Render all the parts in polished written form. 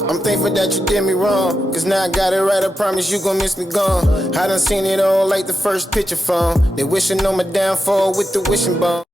I'm thankful that you did me wrong, cause now I got it right, I promise you gon' miss me gone. I done seen it all like the first picture phone. They wishing on my downfall with the wishing bone.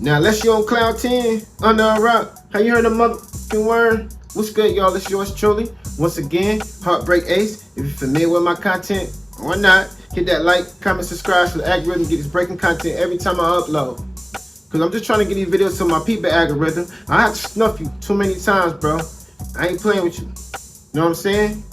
Now, unless you on cloud 10, under a rock, how you heard the motherfucking word? What's good, y'all? It's yours truly. Once again, Heartbreak Ace. If you're familiar with my content or not, hit that like, comment, subscribe so the algorithm get this breaking content every time I upload. Cause I'm just trying to get these videos to my people algorithm. I have to snuff you too many times, bro. I ain't playing with you. You know what I'm saying?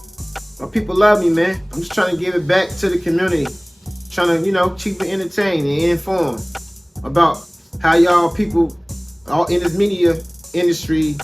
My people love me, man. I'm just trying to give it back to the community. Trying to, keep it entertained and informed about how y'all people all in this media industry,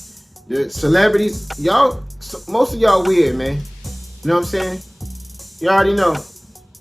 the celebrities, y'all, most of y'all weird, man. You know what I'm saying? You already know.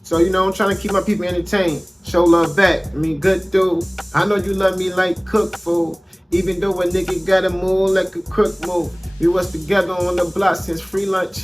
So, I'm trying to keep my people entertained. Show love back. I mean, good dude. I know you love me like cook food. Even though a nigga gotta move like a crook move. We was together on the block since free lunch.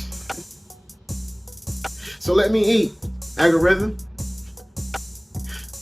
So let me eat. Algorithm.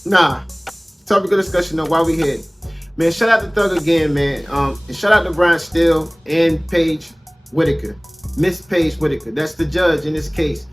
Nah. Topic of discussion though, while we here. Man, shout out to Thug again, man. And shout out to Brian Steele and Paige Whitaker. Miss Paige Whitaker. That's the judge in this case.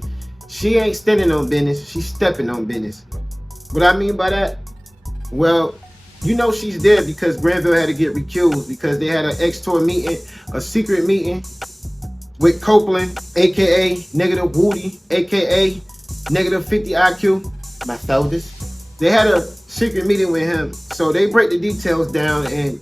She ain't standing on business, she's stepping on business. What I mean by that? Well, she's there because Granville had to get recused because they had an ex-tour meeting, a secret meeting with Copeland, aka Negative Woody, aka Negative 50 IQ, my folders. They had a secret meeting with him. So they break the details down, and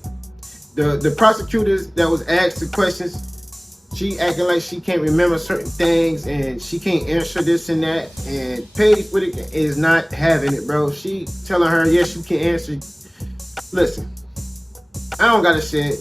the prosecutors that was asked the questions, she acting like she can't remember certain things and she can't answer this and that. And Paige Whitaker is not having it, bro. She telling her, yes, you can answer. Listen, I don't gotta say it.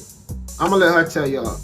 I'm gonna let her tell y'all.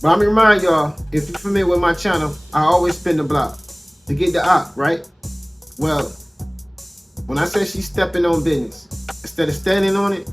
But I'm gonna remind y'all, if you're familiar with my channel, I always spin the block to get the op, right? Well, when I say she's stepping on business, instead of standing on it,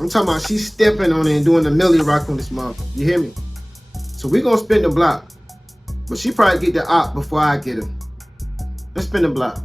I'm talking about she's stepping on it and doing the Millie rock on this mother. You hear me? So we're gonna spin the block. But she probably get the op before I get him. Let's spin the block.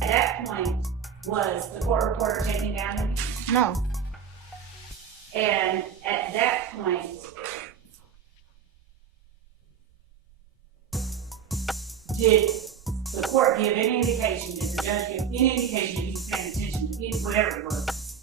At that point, was the court reporter taking down him? No. And at that point, did the court give any indication, did the judge give any indication that he was paying attention to whatever it was?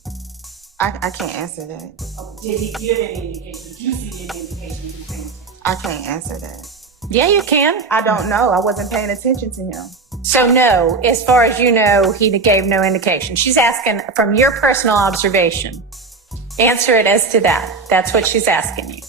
I can't answer that. Did he give any indication? Did you see any indication that he was paying attention? I can't answer that. Yeah, you can. I don't know. I wasn't paying attention to him. So no, as far as you know, he gave no indication. She's asking from your personal observation. Answer it as to that. That's what she's asking you.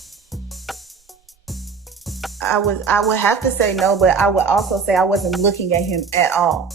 I would have to say no, but I would also say I wasn't looking at him at all.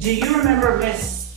Do you remember Miss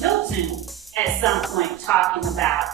Hilton at some point talking about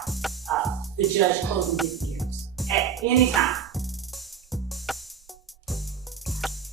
the judge closing his ears at any time?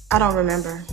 I don't remember.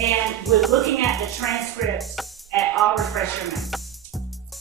And with looking at the transcripts at all, refresh your memory.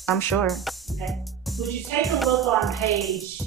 I'm sure. Okay. Would you take a look on page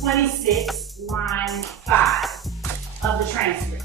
26, line 5 of the transcript?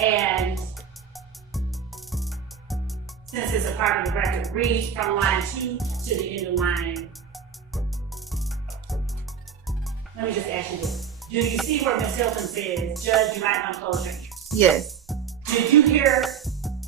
And since it's a part of the record, read from line 2 to the end of line. Let me just ask you this. Do you see where Ms. Hilton says, Judge, you might want to close your ears? Yes. Did you hear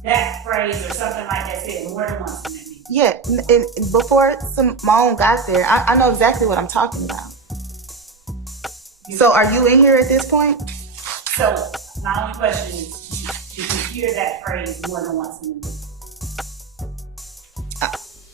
that phrase or something like that said more than once in that meeting? Yeah, and before Simone got there, I know exactly what I'm talking about. So are you in here at this point? So my only question is, did you hear that phrase more than once in the meeting?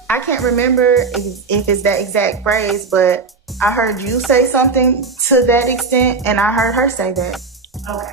I can't remember if it's that exact phrase, but I heard you say something to that extent, and I heard her say that. Okay.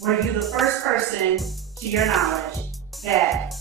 Were you the first person, to your knowledge, that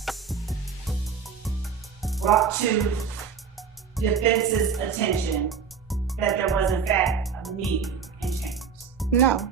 brought to defense's attention that there was in fact a meeting in chambers? No.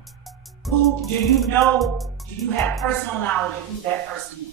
Who do you know? Do you have personal knowledge of who that person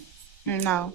is? No.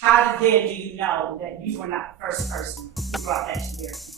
How then do you know that you were not the first person Who brought that to their attention?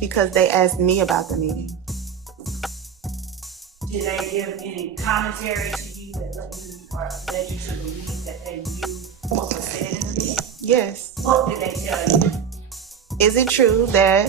Because they asked me about the meeting. Did they give any commentary to you that led you to believe that they knew what was said in the meeting? Yes. What did they tell you? Is it true that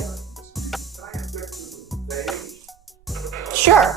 Sure.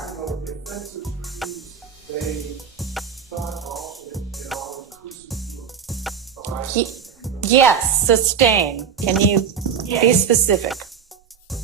Yes, sustain. Can you be specific?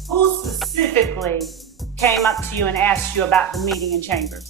Who specifically came up to you and asked you about the meeting in chambers?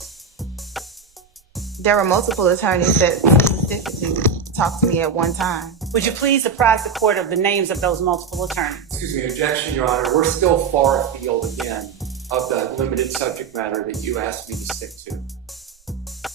there were multiple attorneys that specifically talked to me at one time? Would you please apprise the court of the names of those multiple attorneys? Excuse me, objection, Your Honor. We're still far afield again of the limited subject matter that you asked me to stick to.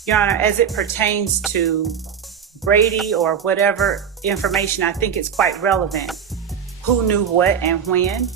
Your Honor, as it pertains to Brady or whatever information, I think it's quite relevant. Who knew what and when,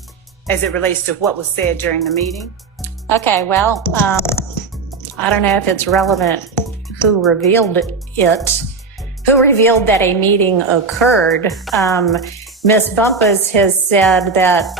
as it relates to what was said during the meeting? Okay, well, I don't know if it's relevant who revealed it, who revealed that a meeting occurred. Ms. Bumpus has said that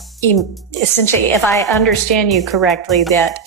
essentially, if I understand you correctly, that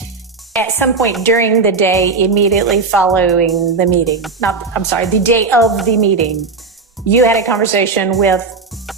at some point during the day immediately following the meeting, the day of the meeting, you had a conversation with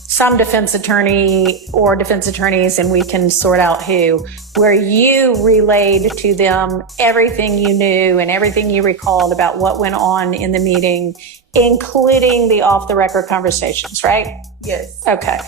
some defense attorney or defense attorneys, and we can sort out who, where you relayed to them everything you knew and everything you recalled about what went on in the meeting, including the off-the-record conversations, right? Yes. Okay.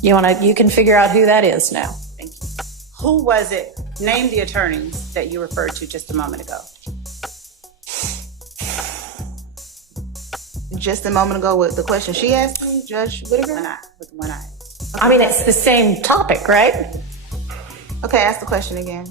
You can figure out who that is now. Thank you. Who was it? Name the attorneys that you referred to just a moment ago. Just a moment ago with the question she asked me, Judge Whitaker? With one eye. I mean, it's the same topic, right? Okay, ask the question again.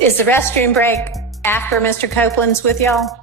Is the restroom break after Mr. Copeland's with y'all?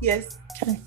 Yes. Okay.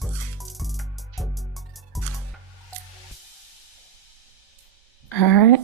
All right.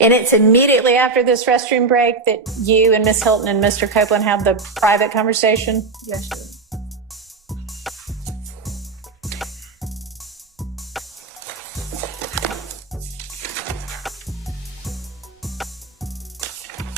And it's immediately after this restroom break that you and Ms. Hilton and Mr. Copeland have the private conversation? Yes, sir.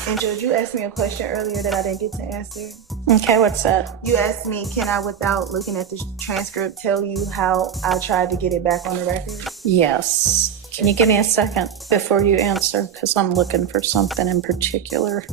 And Judge, you asked me a question earlier that I didn't get to answer. Okay, what's that? You asked me, can I, without looking at the transcript, tell you how I tried to get it back on the record? Yes. Can you give me a second before you answer? Because I'm looking for something in particular.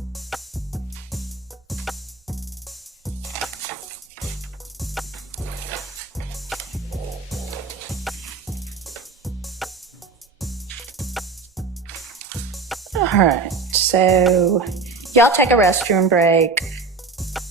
All right, so y'all take a restroom break.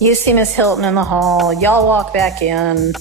You see Miss Hilton in the hall. Y'all walk back in.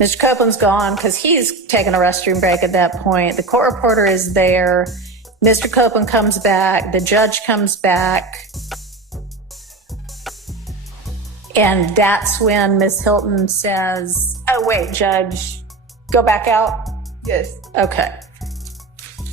Mr. Copeland's gone because he's taking a restroom break at that point. The court reporter is there. Mr. Copeland comes back. The judge comes back. And that's when Miss Hilton says, oh, wait, Judge, go back out? Yes. Okay.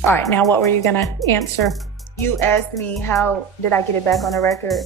All right, now what were you going to answer? You asked me how did I get it back on the record?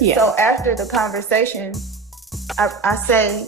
Yeah. So after the conversation, I say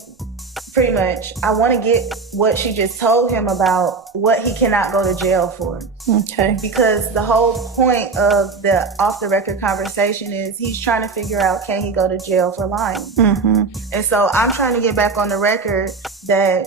pretty much, I want to get what she just told him about what he cannot go to jail for. Okay. Because the whole point of the off-the-record conversation is he's trying to figure out, can he go to jail for lying? Mm-hmm. And so I'm trying to get back on the record that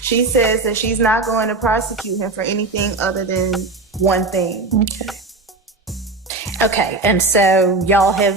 she says that she's not going to prosecute him for anything other than one thing. Okay. Okay, and so y'all have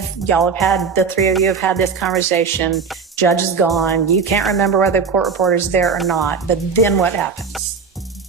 had, the three of you have had this conversation. Judge is gone. You can't remember whether the court reporter's there or not, but then what happens?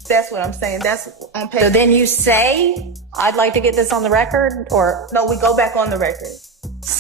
That's what I'm saying. That's on page. So then you say, I'd like to get this on the record, or? No, we go back on the record.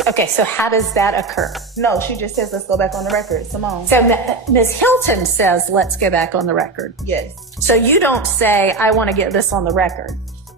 Okay, so how does that occur? No, she just says, let's go back on the record. Simone. So Ms. Hilton says, let's go back on the record. Yes. So you don't say, I want to get this on the record.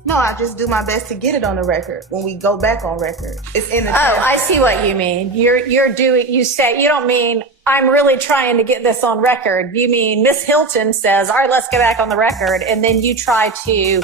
No, I just do my best to get it on the record when we go back on record. It's in the. Oh, I see what you mean. You say, you don't mean, I'm really trying to get this on record. You mean Miss Hilton says, all right, let's get back on the record. And then you try to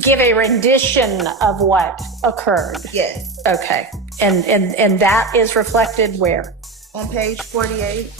give a rendition of what occurred. Yes. Okay. And that is reflected where? On page 48.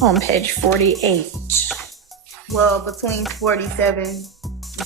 On page 48. Well, between 47 and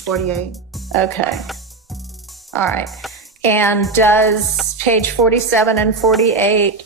48. Okay. All right. And does page 47 and 48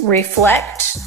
reflect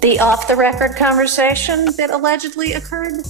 the off-the-record conversation that allegedly occurred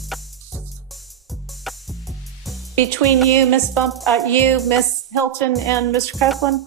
between you, Miss Hilton, and Mr. Copeland?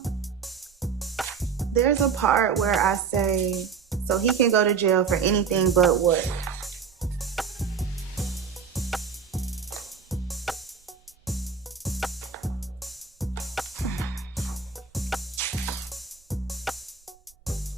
There's a part where I say, so he can go to jail for anything but what?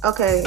Okay.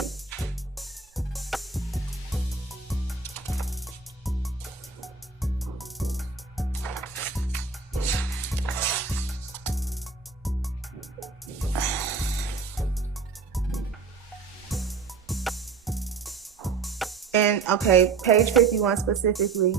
And okay, page 51 specifically,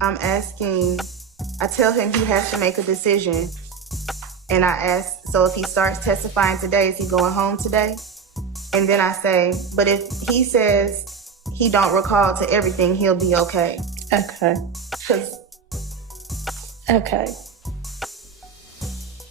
I'm asking, I tell him he has to make a decision. And I ask, so if he starts testifying today, is he going home today? And then I say, but if he says he don't recall to everything, he'll be okay. Okay. Okay.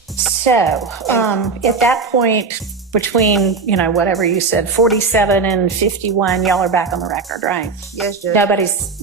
So, at that point, between, whatever you said, 47 and 51, y'all are back on the record, right? Yes, Judge. Nobody's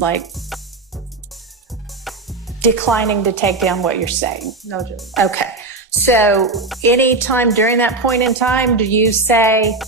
declining to take down what you're saying. No, Judge. Okay. So any time during that point in time, do you say,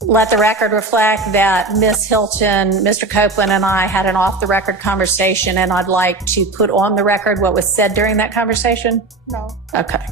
let the record reflect that Miss Hilton, Mr. Copeland, and I had an off-the-record conversation, and I'd like to put on the record what was said during that conversation? No. Okay.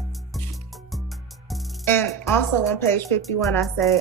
And also on page 51, I say,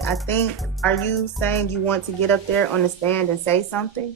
are you saying you want to get up there on the stand and say something?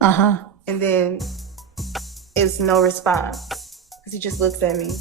Uh-huh. And then it's no response because he just looks at me.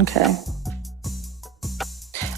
Okay.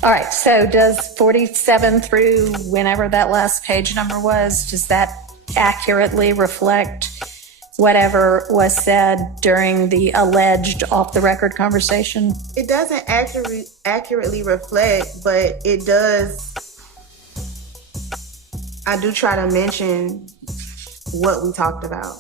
All right. So does 47 through whenever that last page number was, does that accurately reflect whatever was said during the alleged off-the-record conversation? It doesn't accurately reflect, but it does. I do try to mention what we talked about,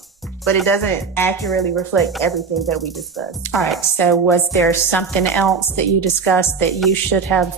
but it doesn't accurately reflect everything that we discussed. All right. So was there something else that you discussed that you should have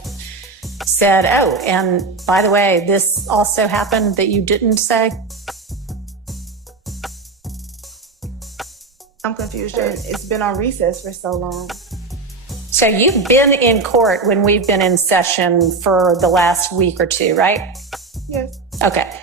said, oh, and by the way, this also happened that you didn't say? I'm confused. It's been on recess for so long. So you've been in court when we've been in session for the last week or two, right? Yes. Okay.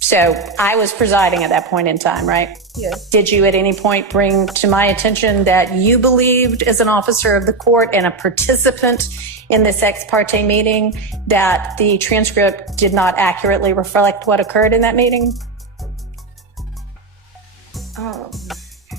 So I was presiding at that point in time, right? Yes. Did you at any point bring to my attention that you believed as an officer of the court and a participant in this ex parte meeting that the transcript did not accurately reflect what occurred in that meeting?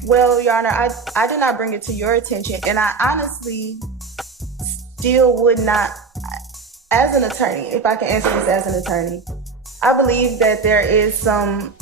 Well, Your Honor, I did not bring it to your attention, and I honestly still would not, as an attorney, if I can answer this as an attorney, I believe that there is some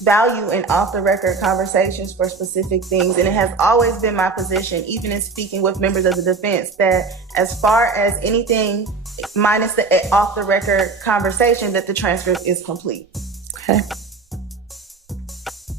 value in off-the-record conversations for specific things, and it has always been my position, even in speaking with members of the defense, that as far as anything minus the off-the-record conversation, that the transcript is complete. Okay.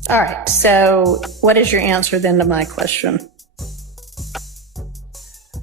All right. So what is your answer then to my question?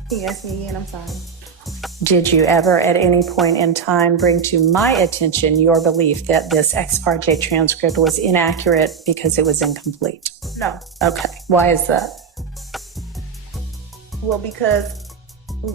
Can you ask me again? I'm sorry. Did you ever at any point in time bring to my attention your belief that this ex parte transcript was inaccurate because it was incomplete? No. Okay. Why is that? Well, because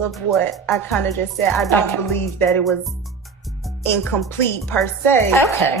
of what I kind of just said. I don't believe that it was incomplete per se,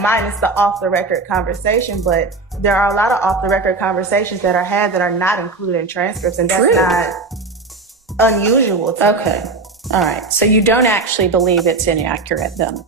minus the off-the-record conversation, but there are a lot of off-the-record conversations that are had that are not included in transcripts, and that's not unusual to me. All right. So you don't actually believe it's inaccurate then?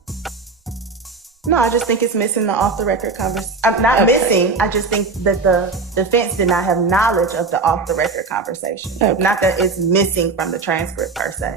No, I just think it's missing the off-the-record conversation. I'm not missing. I just think that the defense did not have knowledge of the off-the-record conversation. Not that it's missing from the transcript per se.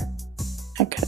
Okay.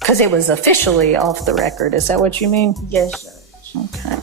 Because it was officially off the record. Is that what you mean? Yes, Judge. Okay.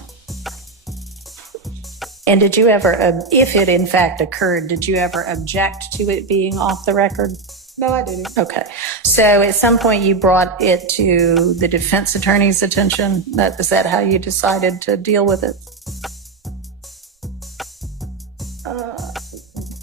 And did you ever, if it in fact occurred, did you ever object to it being off the record? No, I didn't. Okay. So at some point you brought it to the defense attorney's attention. Is that how you decided to deal with it?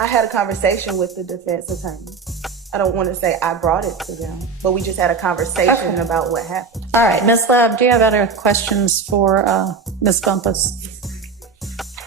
I had a conversation with the defense attorney. I don't want to say I brought it to them, but we just had a conversation about what happened. All right. Ms. Love, do you have other questions for Ms. Bumpus?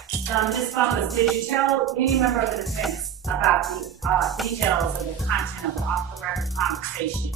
Ms. Bumpus, did you tell any member of the defense about the details of the content of the off-the-record conversation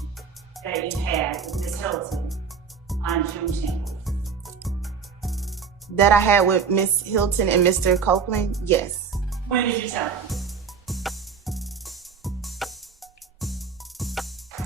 that you had with Ms. Hilton on June 10th? That I had with Miss Hilton and Mr. Copeland? Yes. When did you tell them?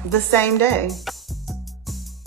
The same day.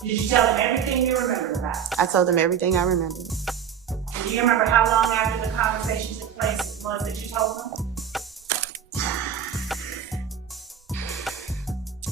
Did you tell them everything you remembered about it? I told them everything I remembered. Do you remember how long after the conversation took place it was that you told them?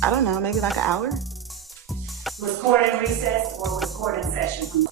I don't know, maybe like an hour? Was court in recess or was court in session?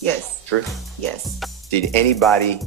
Yes. True. Yes. Did anybody,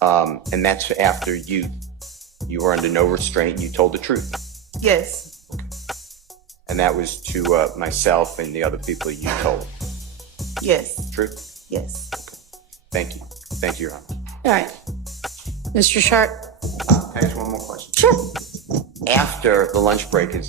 and that's after you were under no restraint, you told the truth? Yes. And that was to myself and the other people you told? Yes. True? Yes. Thank you. Thank you, Your Honor. All right. Mr. Sharp? Can I ask one more question? Sure. After the lunch break, do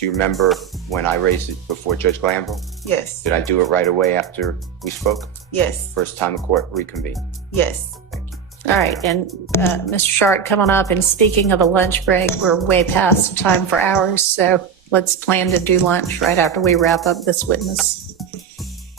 you remember when I raised it before Judge Glanville? Yes. Did I do it right away after we spoke? Yes. First time the court reconvened? Yes. Thank you. All right. And Mr. Sharp, come on up. And speaking of a lunch break, we're way past time for hours. So let's plan to do lunch right after we wrap up this witness.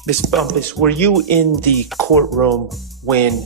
Ms. Bumpus, were you in the courtroom when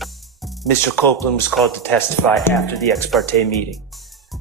Mr. Copeland was called to testify after the ex parte meeting?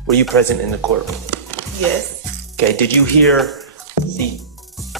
Were you present in the courtroom? Yes. Okay, did you hear the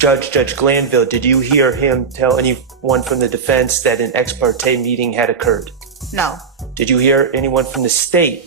Judge Glanville, did you hear him tell anyone from the defense that an ex parte meeting had occurred? No. Did you hear anyone from the state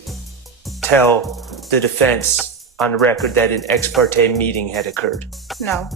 tell the defense on the record that an ex parte meeting had occurred? No.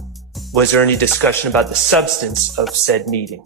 Was there any discussion about the substance of said meeting?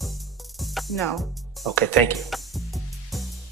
No. Okay, thank you.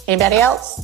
Anybody else?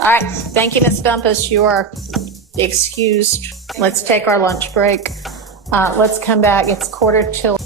All right. Thank you, Ms. Bumpus. You are excused. Let's take our lunch break. Let's come back. It's 1:45.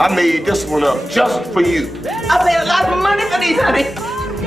I made this one up just for you. I paid a lot of money for these, honey.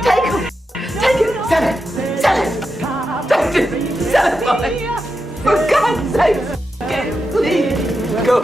Take them. Take it. Sell it. Sell it. Take it. Sell it for me. For God's sake. Okay, please go.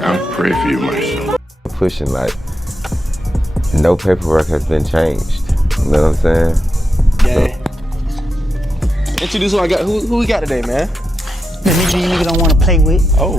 I'm praying for you, my son. Pushing like no paperwork has been changed. You know what I'm saying? Yeah. Introduce who I got. Who we got today, man? The nigga don't want to play with. Oh.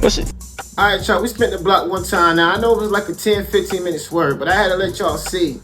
What's it? All right, y'all, we spent the block one time. Now, I know it was like a 10, 15-minute swerve, but I had to let y'all see.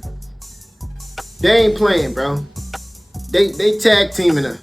They ain't playing, bro. They tag teaming her.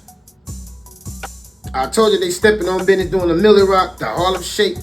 I told you they stepping on business, doing the Millie Rock, the Harlem Shake,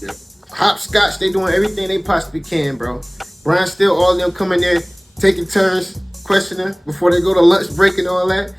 the hopscotch. They doing everything they possibly can, bro. Brian Still, all of them coming there, taking turns, questioning before they go to lunch break and all that.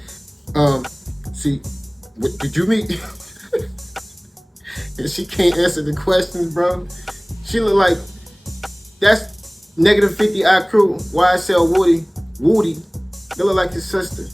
See, what did you meet? And she can't answer the questions, bro. She look like that's negative 50 I crew. YSL Woody. They look like his sister.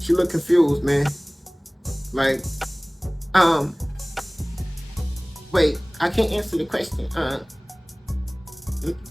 She look confused, man. Like, wait, I can't answer the question.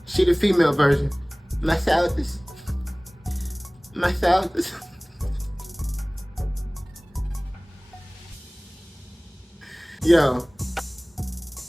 She the female version. Myself. Yo,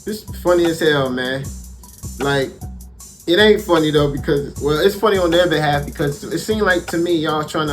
this is funny as hell, man. Like, it ain't funny though because, well, it's funny on their behalf because it seemed like to me y'all was trying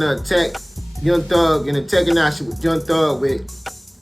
to attack Young Thug and antagonize Young Thug with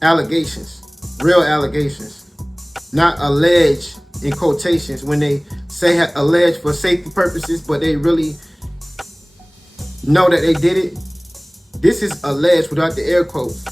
allegations, real allegations, not alleged in quotations when they say alleged for safety purposes, but they really know that they did it. This is alleged without the air quotes.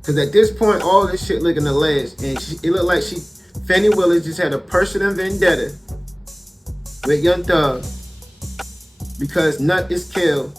Because at this point, all this shit looking alleged. And it looked like Fannie Willis just had a personal vendetta with Young Thug because Nut is killed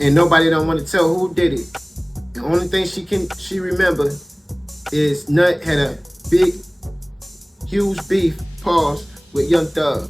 and nobody don't want to tell who did it. The only thing she remember is Nut had a big, huge beef, pause, with Young Thug.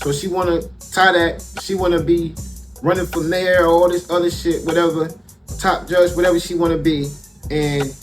So she want to tired of that. She want to be running for mayor or all this other shit, whatever, top judge, whatever she want to be. And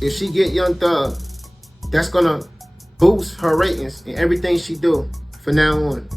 if she get Young Thug, that's going to boost her ratings in everything she do from now on.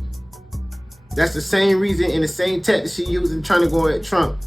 That's the same reason and the same tactic she using trying to go at Trump,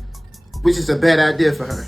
which is a bad idea for her.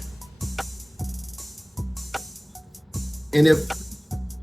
And if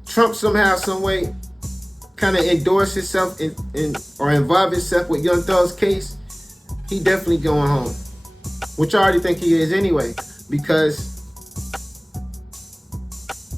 Trump somehow, some way, kind of endorse himself or involve himself with Young Thug's case, he definitely going home. Which I already think he is anyway, because,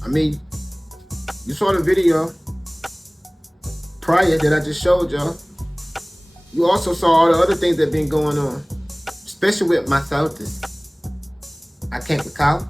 I mean, you saw the video prior that I just showed y'all. You also saw all the other things that been going on, especially with my Celtics. I can't recall.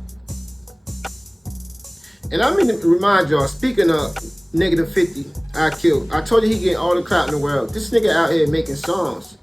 And I mean to remind y'all, speaking of -50 IQ, I told you he getting all the clout in the world. This nigga out here making songs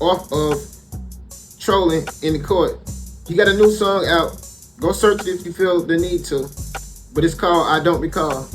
off of trolling in the court. He got a new song out. Go search it if you feel the need to. But it's called I Don't Recall.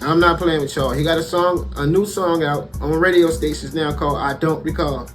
I'm not playing with y'all. He got a new song out on radio stations now called I Don't Recall.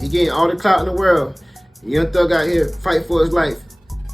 He getting all the clout in the world. Young Thug out here fight for his life.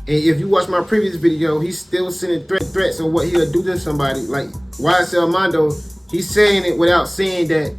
And if you watch my previous video, he's still sending threats on what he'll do to somebody. Like YSL Mondo, he's saying it without saying that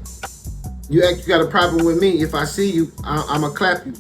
you got a problem with me. If I see you, I'ma clap you.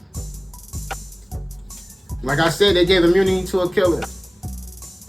Like I said, they gave immunity to a killer.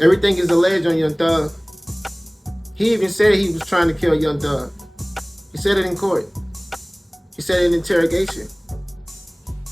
Everything is alleged on Young Thug. He even said he was trying to kill Young Thug. He said it in court. He said it in interrogation.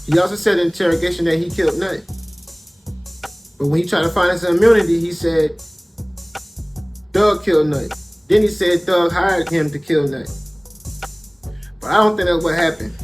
He also said in interrogation that he killed Nut. But when he tried to find his immunity, he said Thug killed Nut. Then he said Thug hired him to kill Nut. But I don't think that's what happened.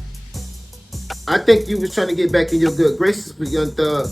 I think you was trying to get back in your good graces with Young Thug,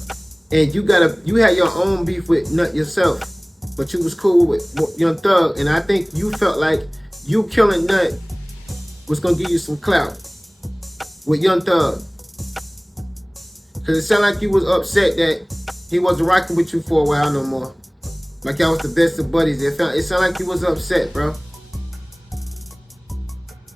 and you had your own beef with Nut yourself. But you was cool with Young Thug, and I think you felt like you killing Nut was gonna give you some clout with Young Thug. Cause it sounded like you was upset that he wasn't rocking with you for a while no more. Like y'all was the best of buddies. It sounded like you was upset, bro.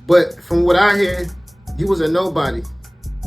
But from what I hear, you was a nobody,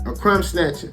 a crumb snatcher.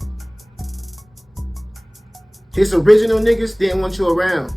His original niggas didn't want you around.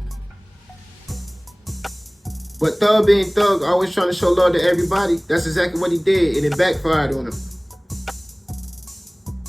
But Thug being Thug, always trying to show love to everybody, that's exactly what he did, and it backfired on him.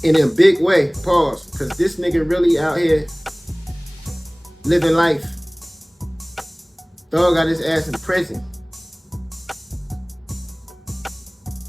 In a big way, pause, because this nigga really out here living life. Thug got his ass in prison.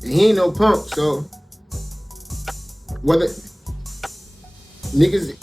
And he ain't no punk, so whether niggas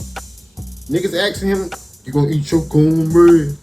asking him, you gonna eat your cornbread?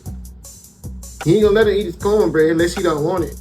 He ain't gonna let him eat his cornbread unless he don't want it.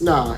Nah,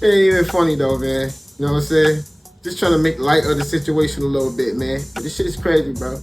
it ain't even funny though, man. You know what I'm saying? Just trying to make light of the situation a little bit, man. But this shit is crazy, bro.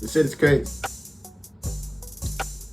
This shit is crazy.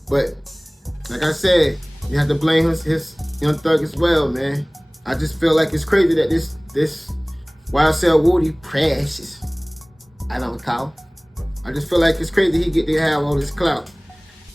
But like I said, you have to blame his Young Thug as well, man. I just feel like it's crazy that this YSL Woody precious. I don't call. I just feel like it's crazy he get to have all this clout.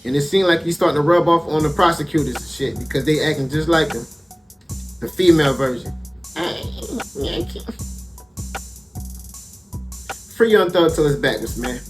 And it seems like he's starting to rub off on the prosecutors and shit because they acting just like him. The female version. Free Young Thug till his back was, man.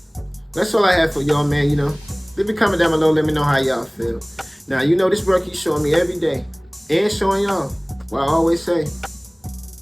That's all I have for y'all, man. You know, leave a comment down below. Let me know how y'all feel. Now, you know this work he's showing me every day. And showing y'all. What I always say.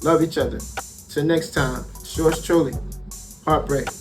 Love each other. Till next time. Yours truly. HeartBreak.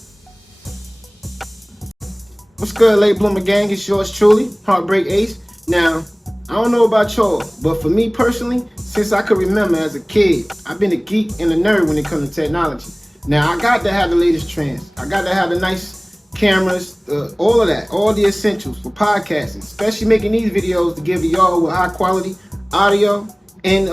What's good, Late Bloomer Gang? It's yours truly, HeartBreak Ace. Now, I don't know about y'all, but for me personally, since I could remember as a kid, I've been a geek and a nerd when it comes to technology. Now, I got to have the latest trends. I got to have the nice cameras, all of that, all the essentials for podcasting, especially making these videos to give y'all with high quality audio and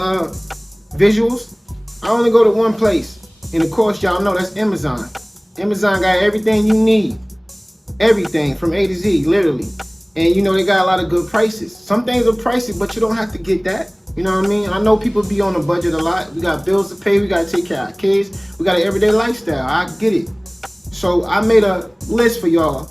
visuals. I only go to one place, and of course, y'all know that's Amazon. Amazon got everything you need. Everything from A to Z, literally. And you know, they got a lot of good prices. Some things are pricey, but you don't have to get that. You know what I mean? I know people be on a budget a lot. We got bills to pay. We got to take care of our kids. We got an everyday lifestyle. I get it. So I made a list for y'all.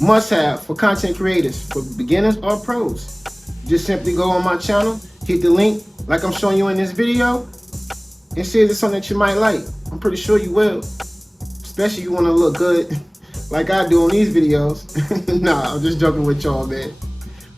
Must have for content creators, for beginners or pros. Just simply go on my channel, hit the link like I'm showing you in this video and see if it's something that you might like. I'm pretty sure you will, especially if you want to look good like I do on these videos. Nah, I'm just joking with y'all, man.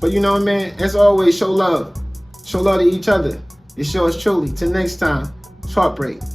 But you know, man, as always, show love. Show love to each other. It's yours truly. Till next time, it's HeartBreak.